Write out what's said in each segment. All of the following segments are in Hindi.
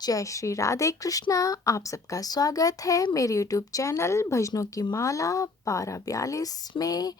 जय श्री राधे कृष्णा। आप सबका स्वागत है मेरे यूट्यूब चैनल भजनों की माला पारा 42 में।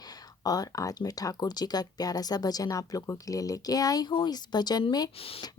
और आज मैं ठाकुर जी का एक प्यारा सा भजन आप लोगों के लिए लेके आई हूँ। इस भजन में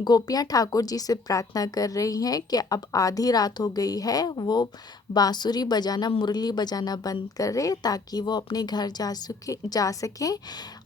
गोपियाँ ठाकुर जी से प्रार्थना कर रही हैं कि अब आधी रात हो गई है, वो बांसुरी बजाना मुरली बजाना बंद करे ताकि वो अपने घर जा सकें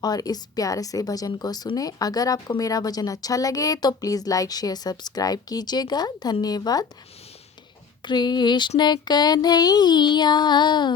और इस प्यारे से भजन को सुने। अगर आपको मेरा भजन अच्छा लगे तो प्लीज़ लाइक शेयर सब्सक्राइब कीजिएगा। धन्यवाद। कृष्ण कन्हैया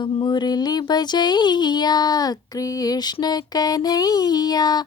मुरली बजैया, कृष्ण कन्हैया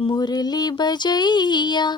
मुरली बजैया,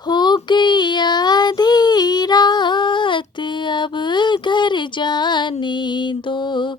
हो गई आधी रात अब घर जाने दो।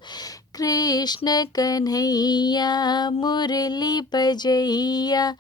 कृष्ण कन्हैया मुरली बजैया,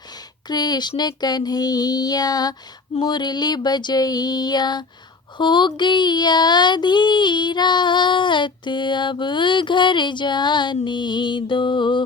कृष्ण कन्हैया मुरली बजैया, हो गई आधी रात अब घर जाने दो।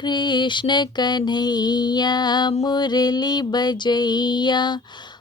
कृष्ण कन्हैया मुरली बजैया,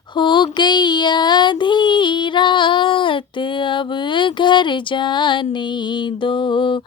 हो गई आधी रात अब घर जाने दो।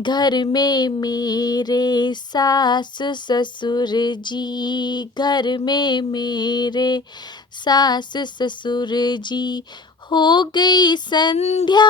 घर में मेरे सास ससुर जी, घर में मेरे सास ससुर जी, हो गई संध्या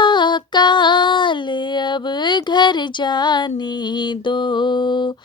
काल अब घर जाने दो।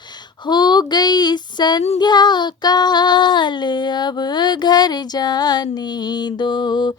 हो गई संध्या काल अब घर जाने दो।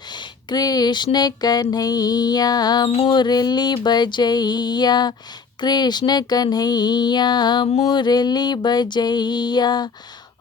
कृष्ण कन्हैया मुरली बजैया, कृष्ण कन्हैया मुरली बजैया,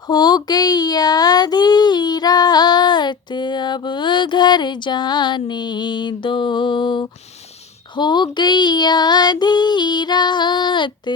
हो गई आधी रात अब घर जाने दो। हो गई आधी रात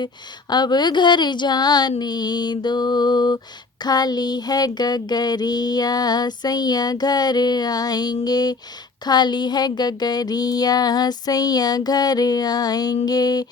अब घर जाने दो। खाली है गगरिया सैया घर आएंगे, खाली है गगरिया सैया घर आएंगे,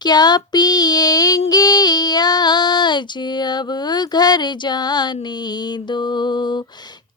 क्या पिएंगे आज अब घर जाने दो।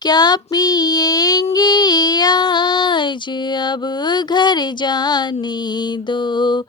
क्या पिएंगे आज अब घर जाने दो।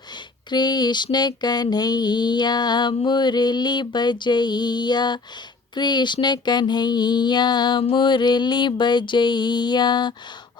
कृष्ण कन्हैया मुरली बजैया, कृष्ण कन्हैया मुरली बजैया,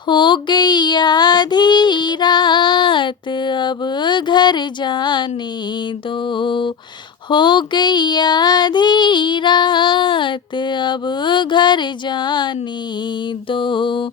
हो गई आधी रात अब घर जाने दो। हो गई आधी रात अब घर जाने दो।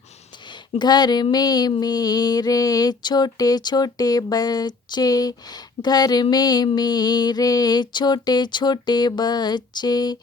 घर में मेरे छोटे छोटे बच्चे, घर में मेरे छोटे छोटे बच्चे,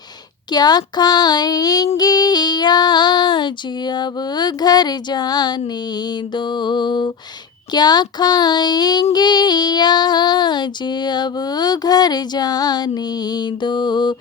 क्या खाएंगे आज अब घर जाने दो। क्या खाएंगे आज अब घर जाने दो।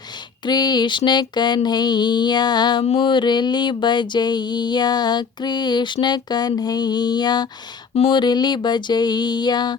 कृष्ण कन्हैया मुरली बजैया, कृष्ण कन्हैया मुरली बजैया,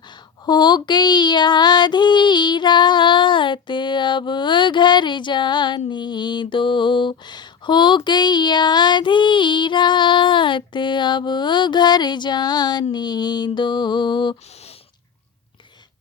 हो गई आधी रात अब घर जाने दो। हो गई आधी रात अब घर जाने दो।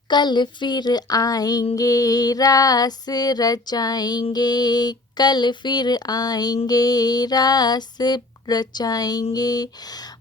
कल फिर आएंगे रास रचाएंगे, कल फिर आएंगे रास रचाएंगे,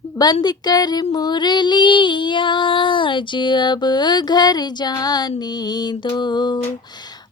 बंद कर मुरली आज अब घर जाने दो।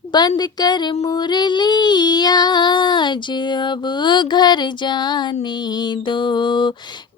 बंद कर मुरली आज अब घर जाने दो।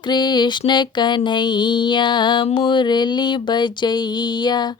कृष्ण कन्हैया मुरली बजैया,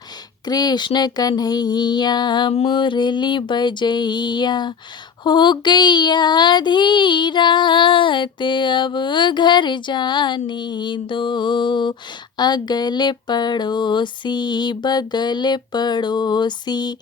कृष्ण कन्हैया मुरली बजैया, हो गई आधी रात अब घर जाने दो। अगल पड़ोसी बगल पड़ोसी,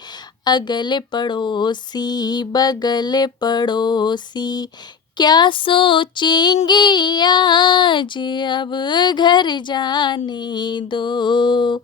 अगल पड़ोसी बगल पड़ोसी, क्या सोचेंगे आज अब घर जाने दो।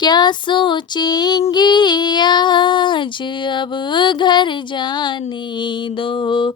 क्या सोचेंगे आज अब घर जाने दो।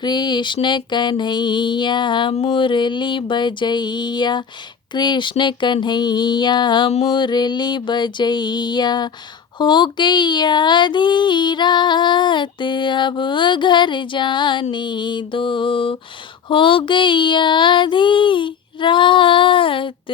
कृष्ण कन्हैया मुरली बजैया, कृष्ण कन्हैया मुरली बजैया, हो गई आधी रात अब घर जाने दो, हो गई आधी रात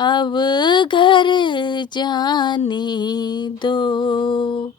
अब घर जाने दो।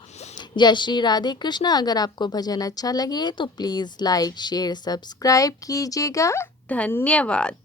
जय श्री राधे कृष्णा। अगर आपको भजन अच्छा लगे तो प्लीज़ लाइक शेयर सब्सक्राइब कीजिएगा। धन्यवाद।